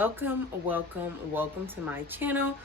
Welcome to my channel.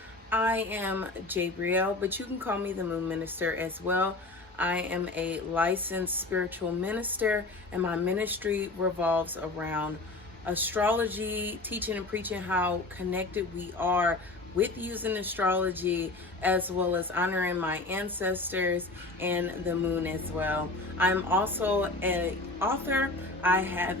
I am Jabrielle, but you can call me the Moon Minister as well. I am a licensed spiritual minister, and my ministry revolves around astrology, teaching and preaching how connected we are with using astrology, as well as honoring my ancestors and the moon as well. I'm also an author. I have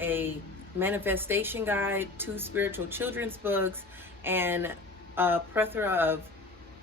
a manifestation guide, 2 spiritual children's books, and a plethora of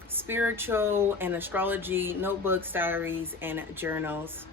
spiritual and astrology notebooks, diaries, and journals.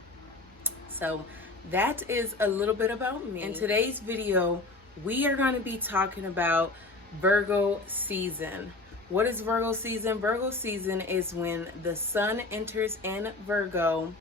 So that is a little bit about me. In today's video, we are going to be talking about Virgo season. What is Virgo season? Virgo season is when the sun enters in Virgo.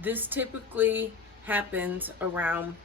This typically happens around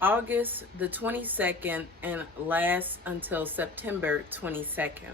August the 22nd and lasts until September 22nd.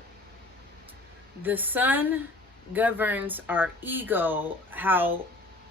The sun governs our ego, how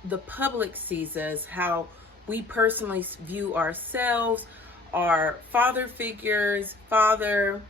the public sees us, how we personally view ourselves, our father figures, our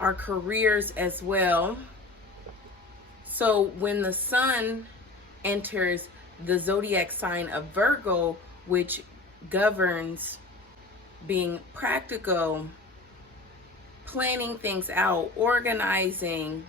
careers as well. So when the sun enters the zodiac sign of Virgo, which governs being practical, planning things out, organizing,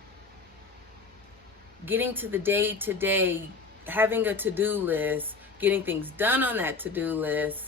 getting to the day, having a to-do list, getting things done on that to-do list,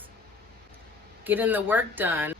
getting the work done,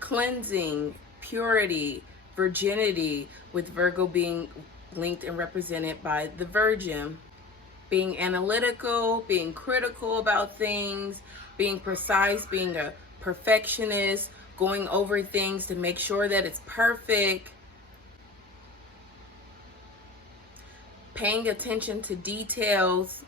cleansing, purity, virginity, with Virgo being linked and represented by the Virgin, being analytical, being critical about things, being precise, being a perfectionist, going over things to make sure that it's perfect, paying attention to details.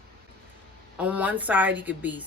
On one side, you could be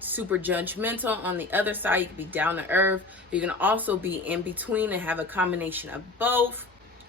super judgmental. On the other side, you could be down to earth. You can also be in between and have a combination of both,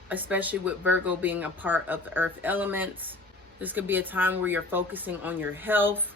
especially with Virgo being a part of the earth elements. This could be a time where you're focusing on your health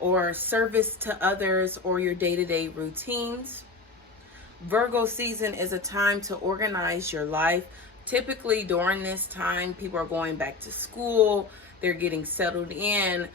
or service to others or your day-to-day routines. Virgo season is a time to organize your life. Typically during this time, people are going back to school, they're getting settled in.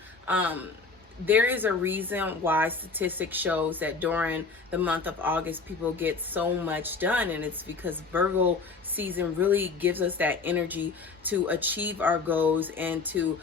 There is a reason why statistics shows that during the month of August, people get so much done, and it's because Virgo season really gives us that energy to achieve our goals and to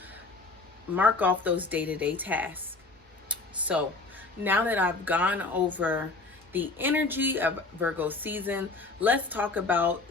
mark off those day-to-day tasks. So now that I've gone over the energy of Virgo season, let's talk about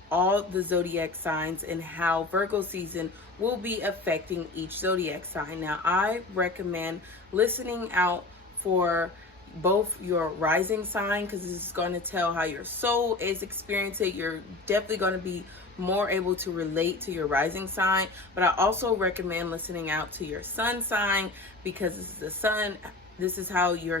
all the zodiac signs and how Virgo season will be affecting each zodiac sign. Now, I recommend listening out for both your rising sign, because this is going to tell how your soul is experiencing. You're definitely going to be more able to relate to your rising sign, but I also recommend listening out to your sun sign, because this is the sun. This is how your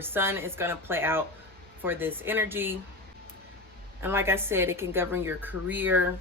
sun is going to play out for this energy. And like I said, it can govern your career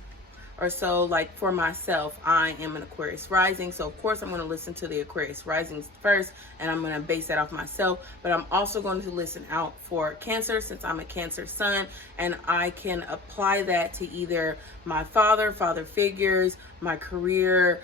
or so. Like for myself, I am an Aquarius rising, so of course I'm going to listen to the Aquarius risings first, and I'm going to base that off myself. But I'm also going to listen out for Cancer, since I'm a Cancer sun, and I can apply that to either my father figures, my career,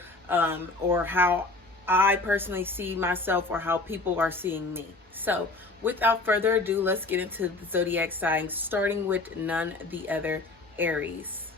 or how I personally see myself, or how people are seeing me. So without further ado, let's get into the zodiac signs, starting with none other, Aries.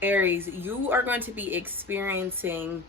Aries, you are going to be experiencing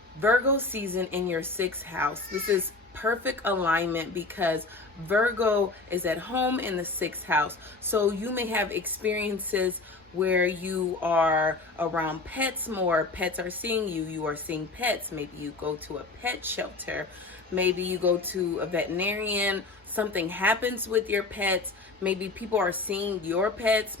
Virgo season in your 6th house. This is perfect alignment because Virgo is at home in the 6th house. So you may have experiences where you are around pets more. Pets are seeing you. You are seeing pets. Maybe you go to a pet shelter. Maybe you go to a veterinarian. Something happens with your pets. Maybe people are seeing your pets.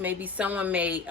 Maybe someone may,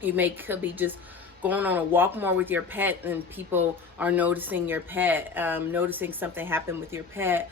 could be just going on a walk more with your pet, and people are noticing your pet, noticing something happen with your pet.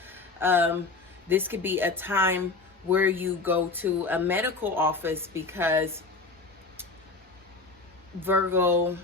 This could be a time where you go to a medical office, because Virgo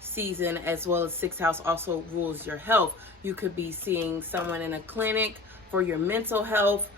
season, as well as 6th house, also rules your health. You could be seeing someone in a clinic for your mental health.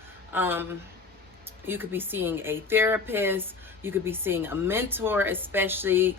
You could be seeing a therapist. You could be seeing a mentor, especially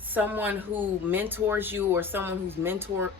someone who mentors you, or someone who's mentor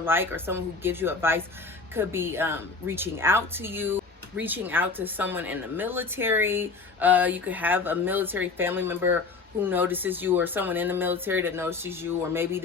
like, or someone who gives you advice could be reaching out to you, reaching out to someone in the military. You could have a military family member who notices you, or someone in the military that notices you, or maybe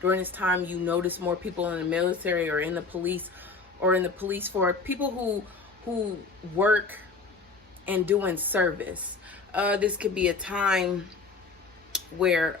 during this time you notice more people in the military or in the police, for people who work and doing service. This could be a time where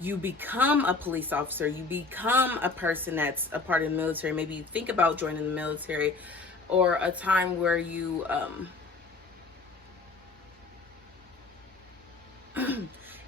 you become a police officer, you become a person that's a part of the military. Maybe you think about joining the military, or a time where you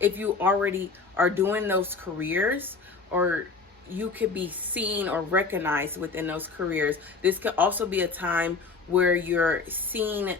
if you already are doing those careers, or you could be seen or recognized within those careers. This could also be a time where you're seen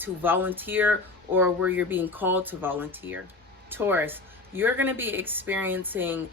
to volunteer, or where you're being called to volunteer. Taurus, you're going to be experiencing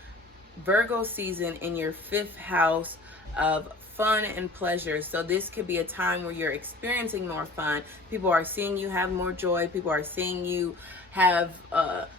Virgo season in your 5th house of fun and pleasure. So this could be a time where you're experiencing more fun. People are seeing you have more joy. People are seeing you have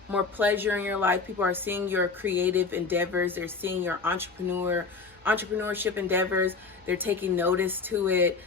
more pleasure in your life. People are seeing your creative endeavors. They're seeing your entrepreneurship endeavors. They're taking notice to it.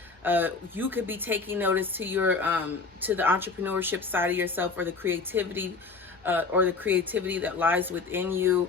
You could be taking notice to your to the entrepreneurship side of yourself, or the creativity that lies within you.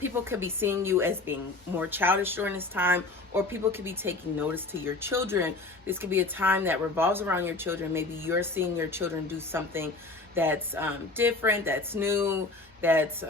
People could be seeing you as being more childish during this time, or people could be taking notice to your children. This could be a time that revolves around your children. Maybe you're seeing your children do something that's different, that's new, that's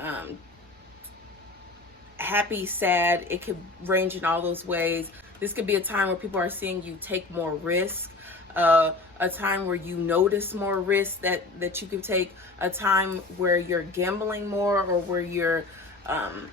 happy, sad. It could range in all those ways. This could be a time where people are seeing you take more risk, a time where you notice more risk that you could take, a time where you're gambling more, or where you're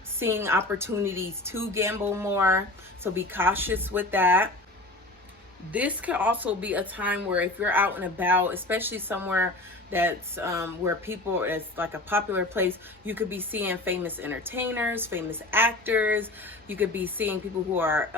seeing opportunities to gamble more. So be cautious with that. This could also be a time where, if you're out and about, especially somewhere that's where people, it's like a popular place, you could be seeing famous entertainers, famous actors. You could be seeing people who are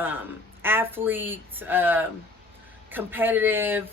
athletes, competitive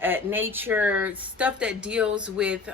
at nature, stuff that deals with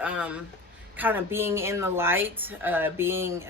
kind of being in the light, being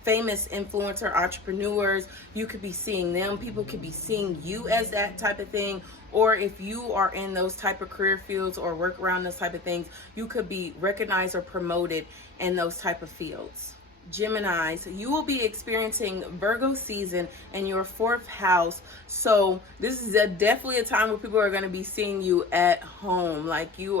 famous influencer entrepreneurs. You could be seeing them. People could be seeing you as that type of thing. Or if you are in those type of career fields or work around those type of things, you could be recognized or promoted in those type of fields. Geminis, you will be experiencing Virgo season in your 4th house. So this is definitely a time where people are going to be seeing you at home. Like, you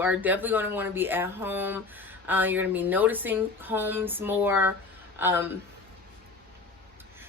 are definitely going to want to be at home. You're going to be noticing homes more.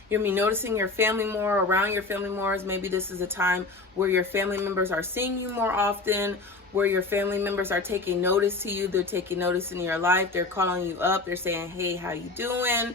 You're going to be noticing your family more, around your family more. Maybe this is a time where your family members are seeing you more often, where your family members are taking notice to you. They're taking notice in your life. They're calling you up. They're saying, hey, how you doing?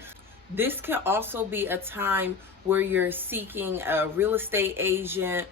This could also be a time where you're seeking a real estate agent,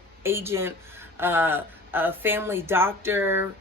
a family doctor.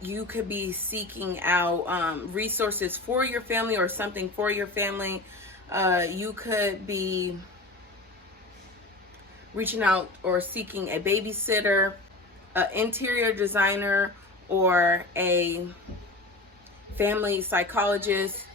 You could be seeking out resources for your family, or something for your family. You could be reaching out or seeking a babysitter, an interior designer, or a family psychologist.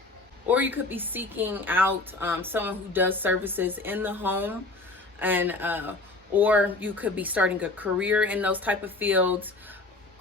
Or you could be seeking out someone who does services in the home, and or you could be starting a career in those type of fields,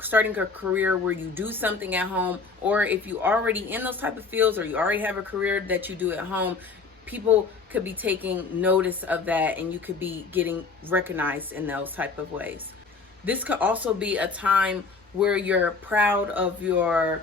starting a career where you do something at home. Or if you already in those type of fields, or you already have a career that you do at home, people could be taking notice of that, and you could be getting recognized in those type of ways. This could also be a time where you're proud of your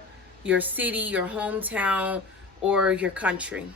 city, your hometown, or your country,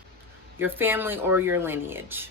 your family, or your lineage.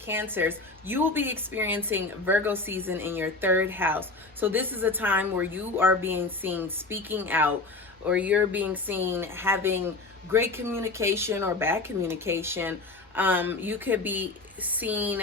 Cancers, you will be experiencing Virgo season in your 3rd house. So this is a time where you are being seen speaking out, or you're being seen having great communication or bad communication. You could be seen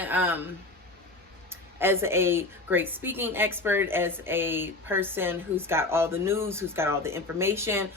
as a great speaking expert, as a person who's got all the news, who's got all the information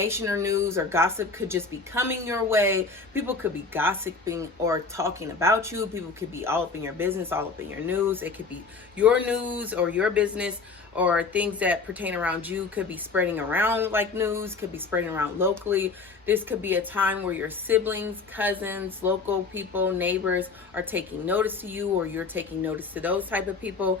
or news or gossip could just be coming your way. People could be gossiping or talking about you. People could be all up in your business, all up in your news. It could be your news or your business or things that pertain around you could be spreading around like news, could be spreading around locally. This could be a time where your siblings, cousins, local people, neighbors are taking notice to you, or you're taking notice to those type of people.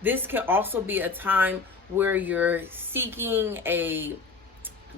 This could also be a time where you're seeking a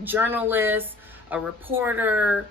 journalist, a reporter,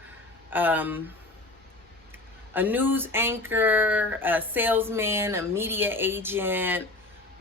a news anchor, a salesman, a media agent,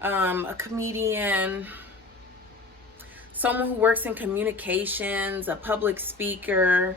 a comedian, someone who works in communications, a public speaker,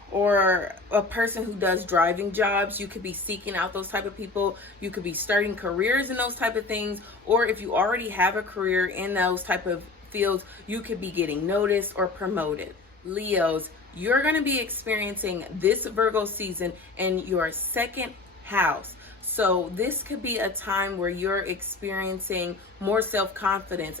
or a person who does driving jobs. You could be seeking out those type of people. You could be starting careers in those type of things, or if you already have a career in those type of fields, you could be getting noticed or promoted. Leos, you're going to be experiencing this Virgo season in your second house. So this could be a time where you're experiencing more self-confidence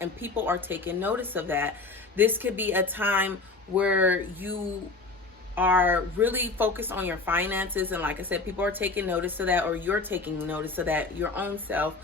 and people are taking notice of that. This could be a time where you are really focused on your finances, and like I said, people are taking notice of that, or you're taking notice of that your own self.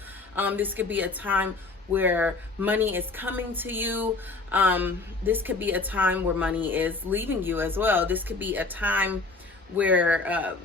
This could be a time where money is coming to you. This could be a time where money is leaving you as well. This could be a time where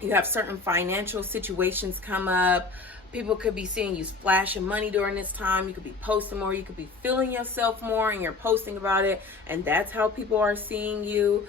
you have certain financial situations come up. People could be seeing you splashing money during this time. You could be posting more. You could be feeling yourself more and you're posting about it, and that's how people are seeing you.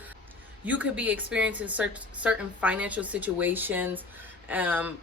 You could be experiencing certain financial situations.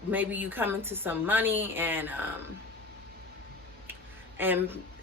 Maybe you come into some money and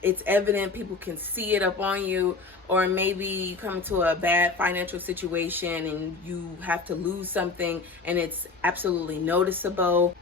it's evident, people can see it up on you, or maybe you come into a bad financial situation and you have to lose something and it's absolutely noticeable.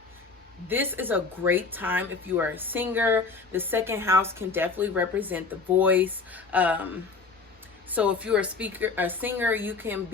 This is a great time if you are a singer. The second house can definitely represent the voice. So if you're a singer, you can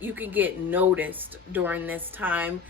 get noticed during this time.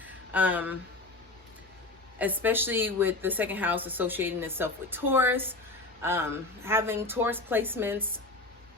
Especially with the second house associating itself with Taurus. Having Taurus placements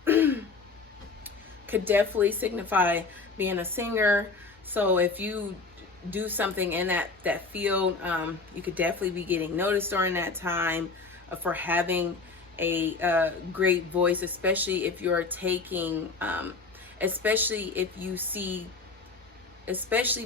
could definitely signify being a singer. So if you do something in that field, you could definitely be getting noticed during that time for having a great voice, especially if you're taking, especially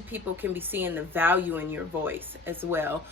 people can be seeing the value in your voice as well.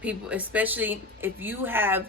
People, especially if you have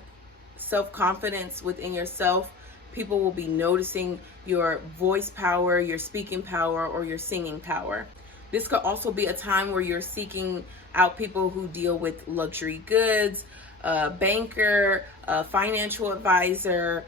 self-confidence within yourself, people will be noticing your voice power, your speaking power, or your singing power. This could also be a time where you're seeking out people who deal with luxury goods, a banker, a financial advisor,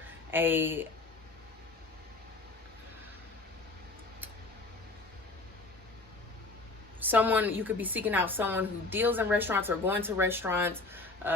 you could be seeking out someone who deals in restaurants or going to restaurants.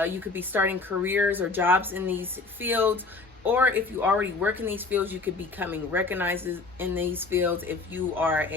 You could be starting careers or jobs in these fields, or if you already work in these fields, you could be becoming recognized in these fields. If you are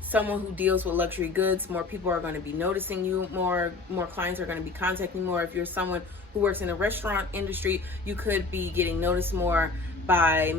someone who deals with luxury goods, more people are going to be noticing you, more clients are going to be contacting you more. If you're someone who works in the restaurant industry, you could be getting noticed more by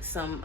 some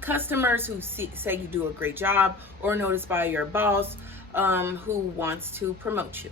customers who say you do a great job, or noticed by your boss who wants to promote you.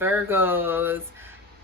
Virgos,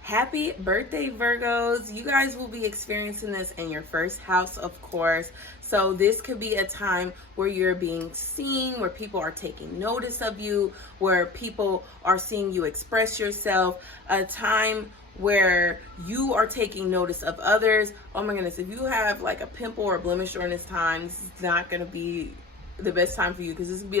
happy birthday, Virgos. You guys will be experiencing this in your first house, of course. So this could be a time where you're being seen, where people are taking notice of you, where people are seeing you express yourself, a time where you are taking notice of others. Oh my goodness, if you have like a pimple or a blemish during this time, this is not going to be the best time for you, because this would be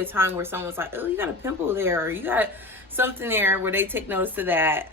a time where someone's like, oh, you got a pimple there, or you got something there, where they take notice of that.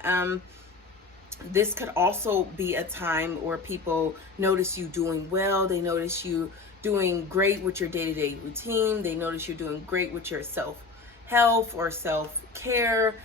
This could also be a time where people notice you doing well. They notice you doing great with your day-to-day routine. They notice you're doing great with your self-health or self-care.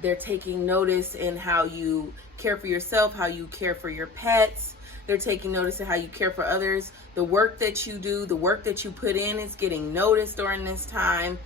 They're taking notice in how you care for yourself, how you care for your pets. They're taking notice of how you care for others. The work that you do, the work that you put in is getting noticed during this time.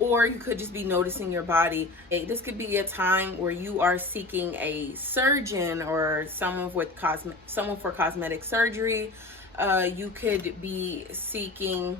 Or you could just be noticing your body. This could be a time where you are seeking a surgeon or someone for cosmetic surgery. You could be seeking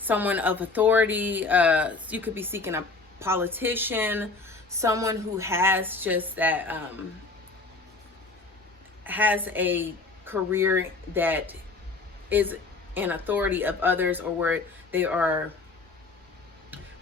someone of authority. You could be seeking a politician, someone who has just that has a career that is an authority of others, or where they are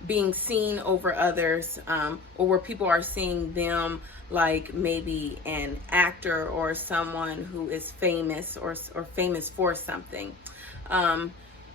being seen over others, or where people are seeing them like maybe an actor or someone who is famous, or famous for something.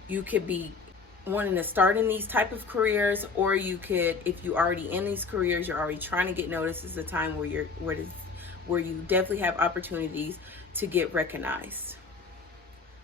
You could be wanting to start in these type of careers, or you could, if you already in these careers, you're already trying to get noticed. Is the time where you definitely have opportunities to get recognized.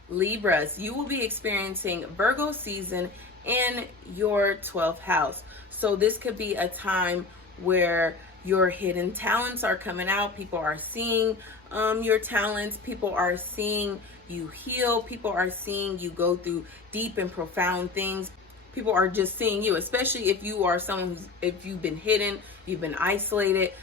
Libras, you will be experiencing Virgo season in your 12th house. So this could be a time where your hidden talents are coming out. People are seeing your talents. People are seeing you heal. People are seeing you go through deep and profound things. People are just seeing you, especially if you are someone who's, if you've been hidden, you've been isolated,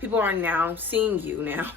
people are now seeing you now.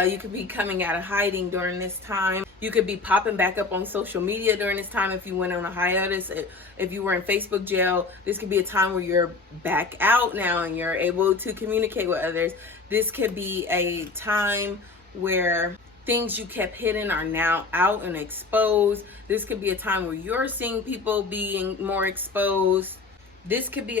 You could be coming out of hiding during this time. You could be popping back up on social media during this time if you went on a hiatus. If you were in Facebook jail, this could be a time where you're back out now and you're able to communicate with others. This could be a time where things you kept hidden are now out and exposed. This could be a time where you're seeing people being more exposed. This could be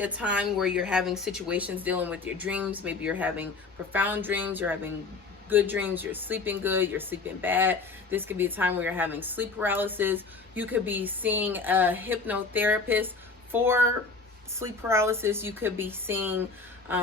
a time where you're having situations dealing with your dreams. Maybe you're having profound dreams, you're having good dreams, you're sleeping good, you're sleeping bad. This could be a time where you're having sleep paralysis. You could be seeing a hypnotherapist for sleep paralysis. You could be seeing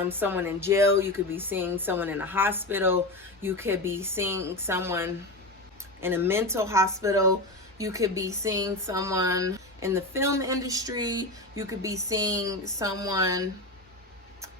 someone in jail. You could be seeing someone in a hospital. You could be seeing someone in a mental hospital. You could be seeing someone in the film industry. You could be seeing someone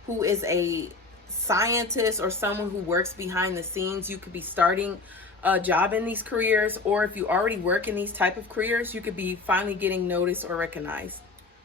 who is a scientist or someone who works behind the scenes. You could be starting a job in these careers, or if you already work in these type of careers, you could be finally getting noticed or recognized.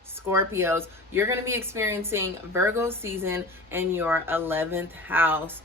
Scorpios, you're going to be experiencing Virgo season in your 11th house.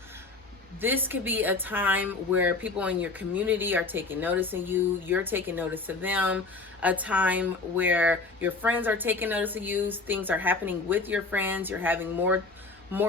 This could be a time where people in your community are taking notice of you, you're taking notice of them, a time where your friends are taking notice of you, things are happening with your friends, you're having more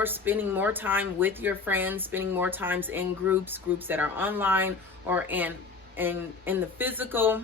spending more time with your friends, spending more times in groups that are online or in the physical.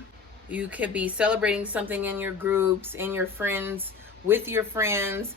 You could be celebrating something in your groups, in your friends, with your friends.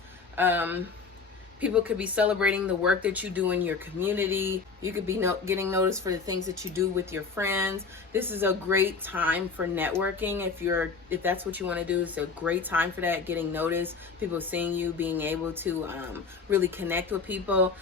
People could be celebrating the work that you do in your community. You could be getting noticed for the things that you do with your friends. This is a great time for networking. If that's what you want to do, it's a great time for that, getting noticed, people seeing you, being able to really connect with people.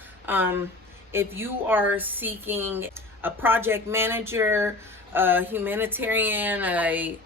If you are seeking a project manager, a humanitarian,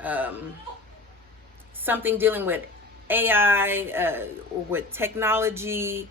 something dealing with AI, or with technology,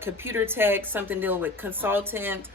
computer tech, something dealing with consultant,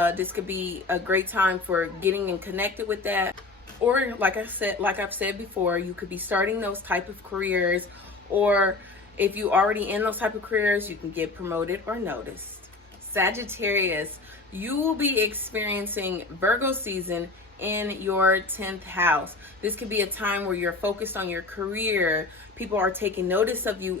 this could be a great time for getting and connected with that. Or like I've said before, you could be starting those type of careers, or if you already in those type of careers, you can get promoted or noticed. Sagittarius, you will be experiencing Virgo season in your 10th house. This could be a time where you're focused on your career. People are taking notice of you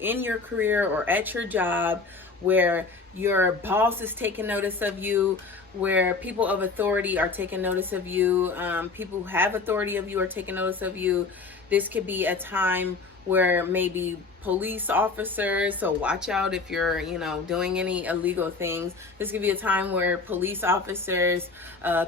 in your career or at your job, where your boss is taking notice of you, where people of authority are taking notice of you, people who have authority of you are taking notice of you. This could be a time where maybe police officers, so watch out if you're, doing any illegal things. This could be a time where police officers,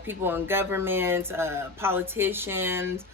people in government, politicians,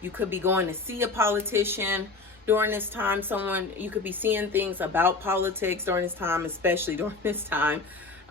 you could be going to see a politician during this time. You could be seeing things about politics during this time, especially during this time.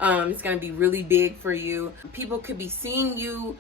It's going to be really big for you. People could be seeing you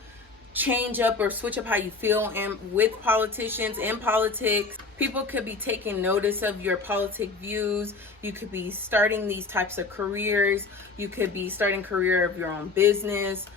change up or switch up how you feel with politicians in politics. People could be taking notice of your politic views. You could be starting these types of careers. You could be starting a career of your own business,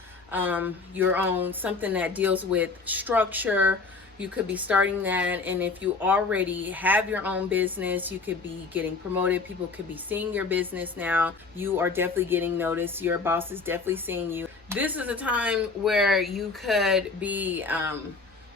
your own something that deals with structure. You could be starting that, and if you already have your own business, you could be getting promoted. People could be seeing your business now. You are definitely getting noticed. Your boss is definitely seeing you. This is a time where you could be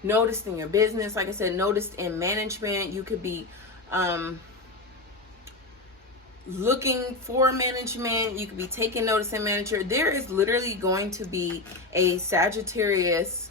noticed in your business. Like I said, noticed in management. You could be looking for management. You could be taking notice in manager. There is literally going to be a Sagittarius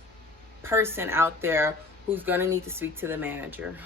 person out there who's going to need to speak to the manager.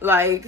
Like,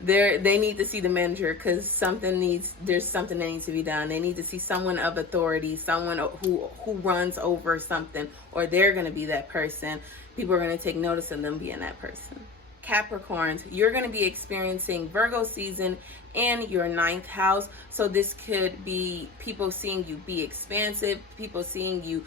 they need to see the manager because there's something that needs to be done. They need to see someone of authority, someone who runs over something, or they're going to be that person. People are going to take notice of them being that person. Capricorns, you're going to be experiencing Virgo season in your 9th house. So this could be people seeing you be expansive, people seeing you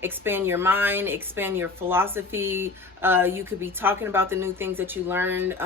expand your mind, expand your philosophy. You could be talking about the new things that you learned.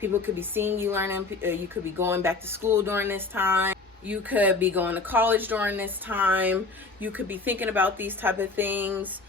People could be seeing you learning. You could be going back to school during this time. You could be going to college during this time. You could be thinking about these type of things.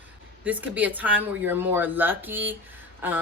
This could be a time where you're more lucky.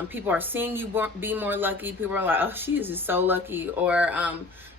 People are seeing you be more lucky. People are like, oh, she is just so lucky. Or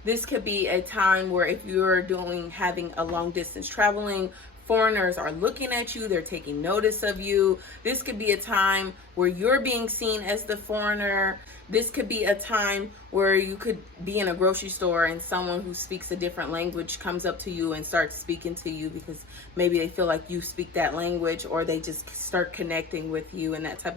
this could be a time where if you're having a long distance traveling, foreigners are looking at you, they're taking notice of you. This could be a time where you're being seen as the foreigner. This could be a time where you could be in a grocery store and someone who speaks a different language comes up to you and starts speaking to you because maybe they feel like you speak that language, or they just start connecting with you in that type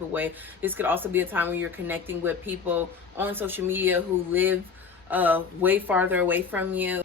of way. This could also be a time where you're connecting with people on social media who live way farther away from you.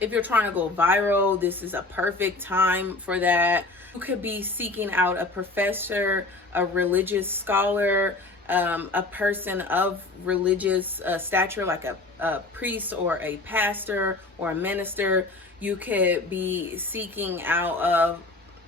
If you're trying to go viral, this is a perfect time for that. You could be seeking out a professor, a religious scholar, a person of religious stature, like a priest or a pastor or a minister. You could be seeking out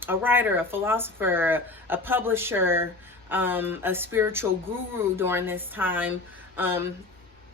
a writer, a philosopher, a publisher, a spiritual guru during this time.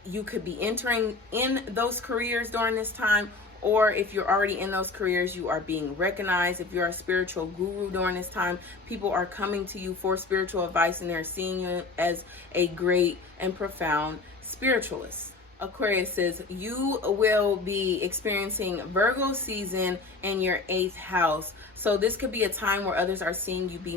You could be entering in those careers during this time. Or if you're already in those careers, you are being recognized. If you're a spiritual guru during this time, people are coming to you for spiritual advice and they're seeing you as a great and profound spiritualist. Aquarius says you will be experiencing Virgo season in your 8th house. So this could be a time where others are seeing you be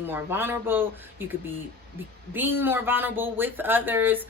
more vulnerable. You could be being more vulnerable with others.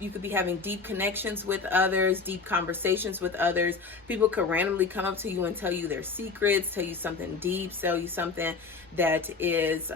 You could be having deep connections with others, deep conversations with others. People could randomly come up to you and tell you their secrets, tell you something deep, tell you something that is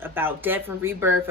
about death and rebirth,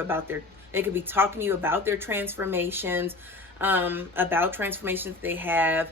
they could be talking to you about their transformations, about transformations they have.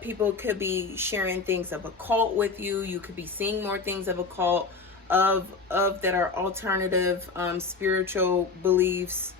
People could be sharing things of occult with you. You could be seeing more things of occult, of that are alternative spiritual beliefs.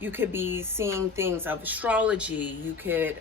You could be seeing things of astrology. You could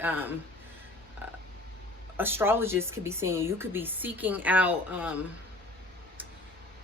astrologists could be seeing you. Could be seeking out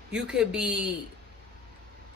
you could be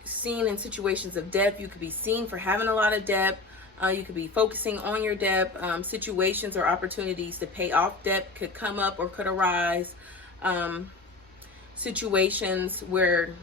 seen in situations of debt. You could be seen for having a lot of debt. You could be focusing on your debt. Situations or opportunities to pay off debt could come up or could arise. Situations where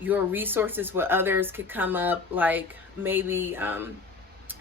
your resources with others could come up, like maybe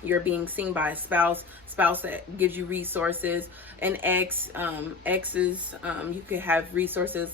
you're being seen by a spouse that gives you resources, an exes, you could have resources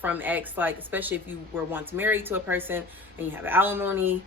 from ex, like especially if you were once married to a person and you have alimony.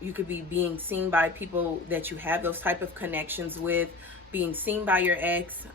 You could be being seen by people that you have those type of connections with, being seen by your ex,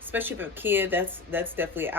especially for a kid. That's definitely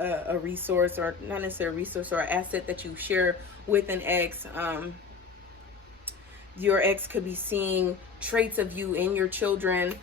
a resource, or not necessarily a resource, or an asset that you share with an ex. Your ex could be seeing traits of you in your children,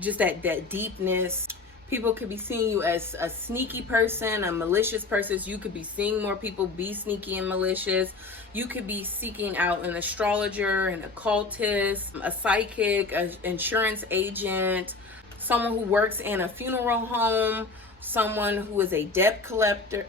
just that deepness. People could be seeing you as a sneaky person, a malicious person. You could be seeing more people be sneaky and malicious. You could be seeking out an astrologer, an occultist, a psychic, an insurance agent, someone who works in a funeral home, someone who is a debt collector,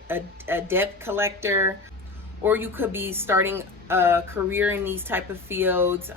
or you could be starting a career in these type of fields.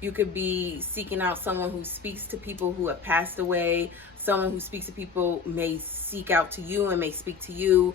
You could be seeking out someone who speaks to people who have passed away. Someone who speaks to people may seek out to you and may speak to you.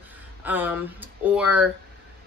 Or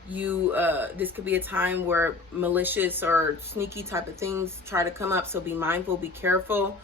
you, this could be a time where malicious or sneaky type of things try to come up. So be mindful, be careful.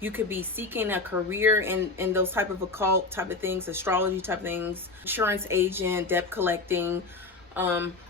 You could be seeking a career in those type of occult type of things, astrology type of things, insurance agent, debt collecting.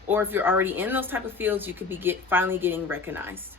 or if you're already in those type of fields, you could be finally getting recognized.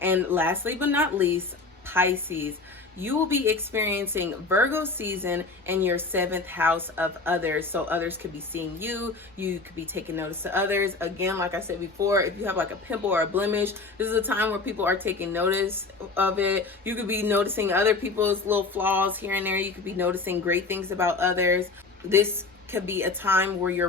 And lastly but not least, Pisces. You will be experiencing Virgo season in your 7th house of others. So others could be seeing you. You could be taking notice to others. Again, like I said before, if you have like a pimple or a blemish, this is a time where people are taking notice of it. You could be noticing other people's little flaws here and there. You could be noticing great things about others. This could be a time where your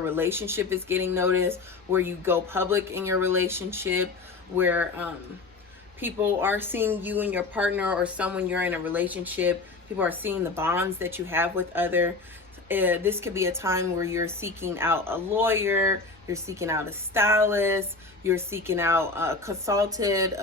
relationship is getting noticed, where you go public in your relationship, where people are seeing you and your partner or someone you're in a relationship. People are seeing the bonds that you have with other. This could be a time where you're seeking out a lawyer, you're seeking out a stylist, you're seeking out a consultant,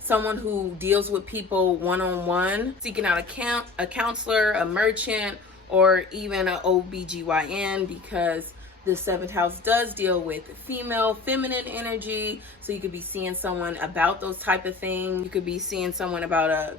someone who deals with people one-on-one, seeking out a counselor, a merchant, or even an OBGYN, because the 7th house does deal with feminine energy. So you could be seeing someone about those type of things. You could be seeing someone about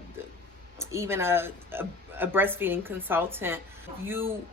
even a breastfeeding consultant. You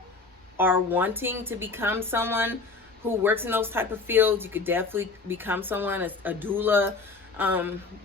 are wanting to become someone who works in those type of fields. You could definitely become someone, a doula.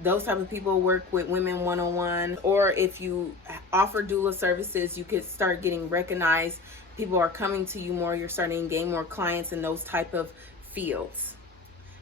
Those type of people work with women one-on-one. Or if you offer doula services, you could start getting recognized. People are coming to you more. You're starting to gain more clients in those type of fields.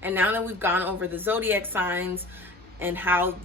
And now that we've gone over the zodiac signs and how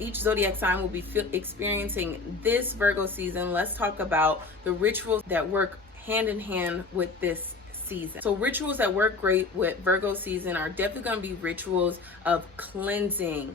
each zodiac sign will be experiencing this Virgo season, let's talk about the rituals that work hand in hand with this season. So rituals that work great with Virgo season are definitely going to be rituals of cleansing.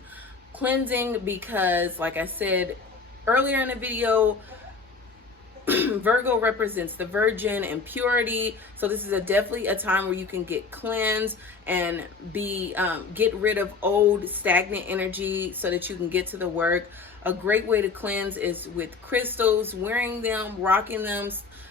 Cleansing because, like I said earlier in the video, Virgo represents the virgin and purity. So this is definitely a time where you can get cleansed and get rid of old stagnant energy so that you can get to the work. A great way to cleanse is with crystals, wearing them, rocking them.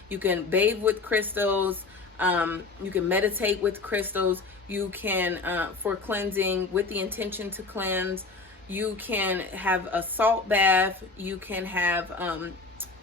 You can bathe with crystals. You can meditate with crystals. You can, for cleansing, with the intention to cleanse, you can have a salt bath. You can have,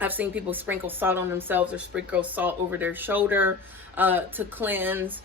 I've seen people sprinkle salt on themselves or sprinkle salt over their shoulder to cleanse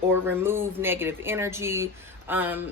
or remove negative energy.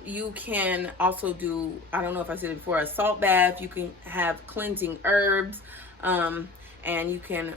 You can also do, I don't know if I said it before, a salt bath. You can have cleansing herbs, and you can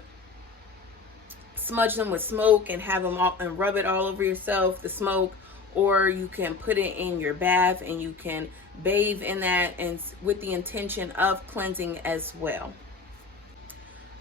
smudge them with smoke and have them all and rub it all over yourself, the smoke, or you can put it in your bath and you can bathe in that and with the intention of cleansing as well.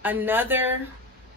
Another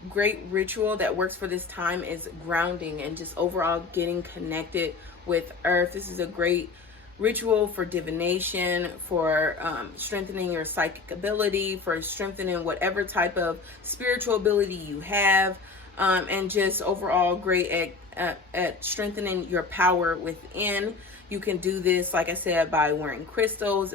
great ritual that works for this time is grounding and just overall getting connected with earth. This is a great ritual for divination, for strengthening your psychic ability, for strengthening whatever type of spiritual ability you have, and just overall great at strengthening your power within. You can do this, like I said, by wearing crystals,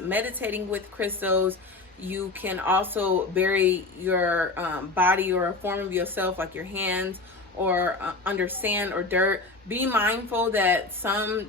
meditating with crystals. You can also bury your body or a form of yourself, like your hands, or under sand or dirt. Be mindful that some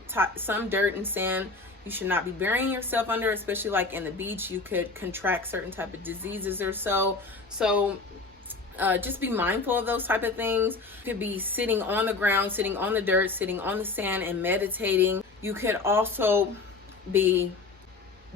dirt and sand you should not be burying yourself under, especially like in the beach. You could contract certain type of diseases or so. So just be mindful of those type of things. You could be sitting on the ground, sitting on the dirt, sitting on the sand and meditating. You could also be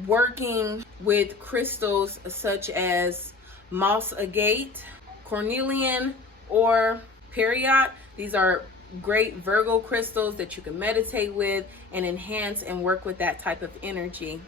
working with crystals such as moss agate, cornelian, or period. These are great Virgo crystals that you can meditate with and enhance and work with that type of energy.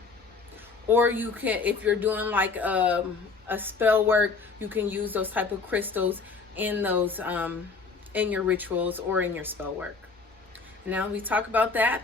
Or you can, if you're doing like a spell work, you can use those type of crystals in those in your rituals or in your spell work. Now we talk about that.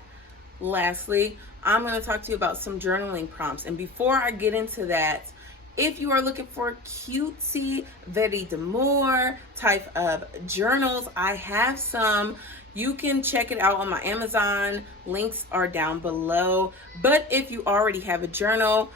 Lastly, I'm going to talk to you about some journaling prompts. And before I get into that, if you are looking for cutesy, very d'amour type of journals, I have some. You can check it out on my Amazon. Links are down below. But if you already have a journal,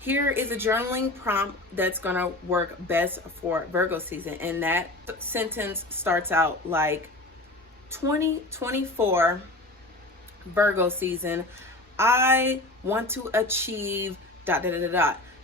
here is a journaling prompt that's going to work best for Virgo season. And that sentence starts out like 2024 Virgo season. I want to achieve ...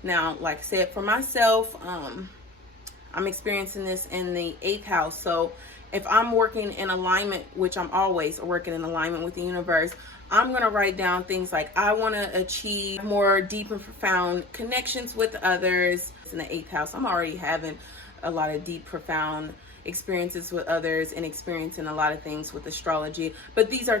Now, like I said, for myself, I'm experiencing this in the 8th house. So If I'm working in alignment, which I'm always working in alignment with the universe, I'm going to write down things like I want to achieve more deep and profound connections with others. It's in the 8th house. I'm already having a lot of deep, profound experiences with others and experiencing a lot of things with astrology. But these are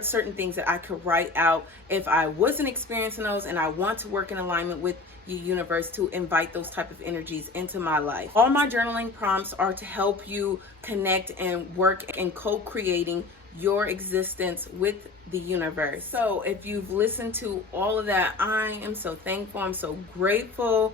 certain things that I could write out if I wasn't experiencing those and I want to work in alignment with the universe to invite those type of energies into my life. All my journaling prompts are to help you connect and work in co-creating your existence with the universe. So if you've listened to all of that, I am so thankful. I'm so grateful.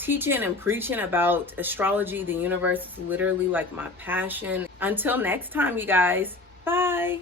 Teaching and preaching about astrology, the universe, is literally like my passion. Until next time, you guys. Bye.